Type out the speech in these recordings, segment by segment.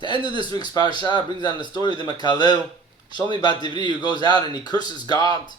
The end of this week's Parshat brings on the story of the Makalel, Shlomi bat Divri, who goes out and he curses God.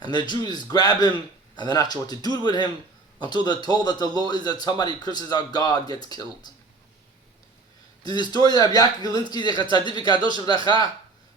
And the Jews grab him, and they're not sure what to do with him, until they're told that the law is that somebody curses our God gets killed. There's a story that Rabbi Yaakov Galinsky, the Tzaddik Kadosh V'Racha,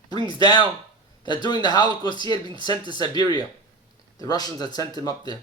brings down that during the Holocaust he had been sent to Siberia. The Russians had sent him up there.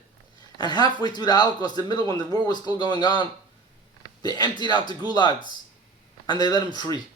And halfway through the Holocaust, the middle when the war was still going on, they emptied out the gulags and they let him free.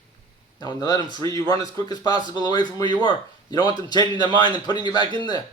Now when they let him free, you run as quick as possible away from where you were. You don't want them changing their mind and putting you back in there.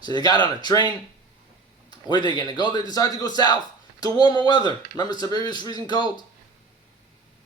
So they got on a train. Where are they going to go? They decided to go south to warmer weather. Remember, Siberia is freezing cold.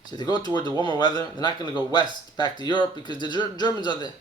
So they go toward the warmer weather. They're not going to go west back to Europe because the Germans are there.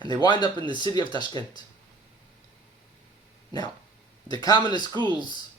And they wind up in the city of Tashkent. Now, the communist schools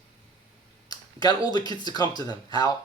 got all the kids to come to them. How?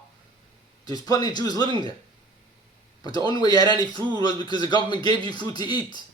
There's plenty of Jews living there. But the only way you had any food was because the government gave you food to eat.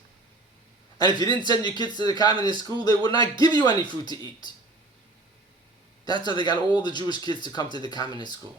And if you didn't send your kids to the communist school, they would not give you any food to eat. That's how they got all the Jewish kids to come to the communist school.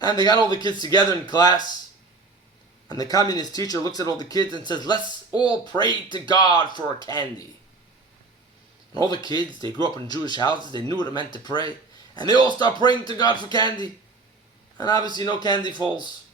And they got all the kids together in class. And the communist teacher looks at all the kids and says, let's all pray to God for a candy. And all the kids, they grew up in Jewish houses, they knew what it meant to pray. And they all start praying to God for candy. And obviously no candy falls.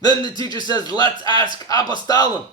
Then the teacher says, let's ask Abba Stalin.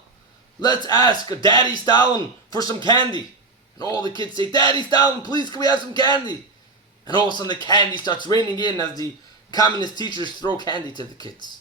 Let's ask Daddy Stalin for some candy. And all the kids say, Daddy Stalin, please can we have some candy? And all of a sudden the candy starts raining in as the communist teachers throw candy to the kids.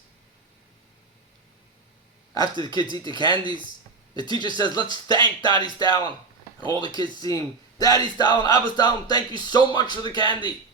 After the kids eat the candies, the teacher says, let's thank Daddy Stalin. And all the kids sing, Daddy Stalin, Abba Stalin, thank you so much for the candy.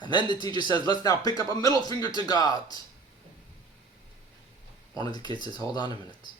And then the teacher says, let's now pick up a middle finger to God. One of the kids says, hold on a minute.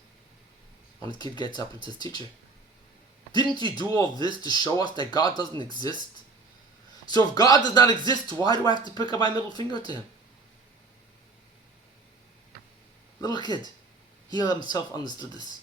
One of the kids gets up and says, teacher, didn't you do all this to show us that God doesn't exist? So if God does not exist, why do I have to pick up my middle finger to him? Little kid, he himself understood this.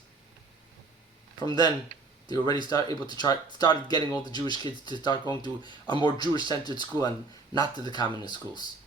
From then, they already started getting all the Jewish kids to start going to a more Jewish-centered school and not to the communist schools.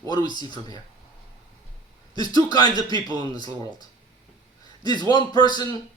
What do we see from here? There's two kinds of people in this world. There's one person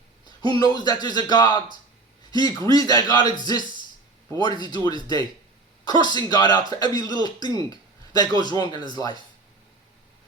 who knows that there's a God. He agrees that God exists. But what does he do with his day? Cursing God out for every little thing that goes wrong in his life.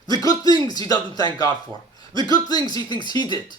The good things he doesn't thank God for. The good things he thinks he did.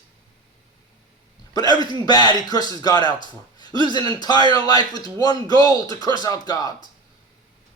But everything bad he curses God out for. Lives an entire life with one goal, to curse out God.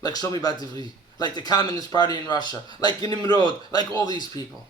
Like Shlomi bat Divri, like the Communist Party in Russia, like Nimrod, like all these people.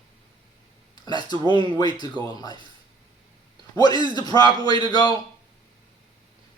And that's the wrong way to go in life. What is the proper way to go?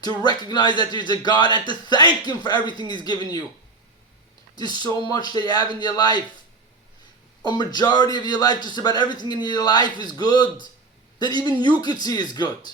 To recognize that there's a God and to thank him for everything he's given you. There's so much that you have in your life. A majority of your life, just about everything in your life is good. That even you could see is good.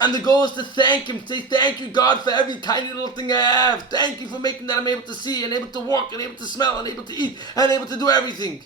And the goal is to thank him. Say, thank you, God, for every tiny little thing I have. Thank you for making that I'm able to see and able to walk and able to smell and able to eat and able to do everything.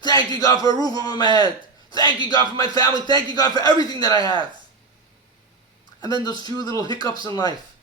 Thank you, God, for a roof over my head. Thank you, God, for my family. Thank you, God, for everything that I have. And then those few little hiccups in life.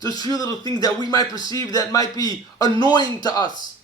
Those few little things that we might perceive that might be annoying to us.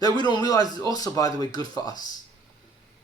That we don't realize is also, by the way, good for us.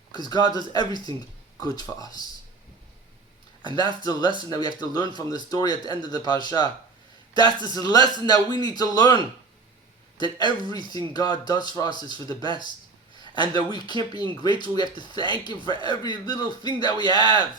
Because God does everything good for us. And that's the lesson that we have to learn from the story at the end of the Parsha. That's this lesson that we need to learn. That everything God does for us is for the best. And that we can't be ungrateful. We have to thank him for every little thing that we have.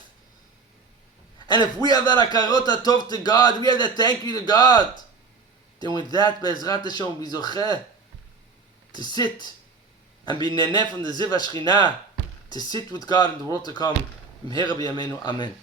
And if we have that akarot hatov to God, we have that thank you to God, then with that, Be'ezrat Hashem, we zocheh to sit and be neneh from the Ziv HaShechinah, to sit with God in the world to come. Amen.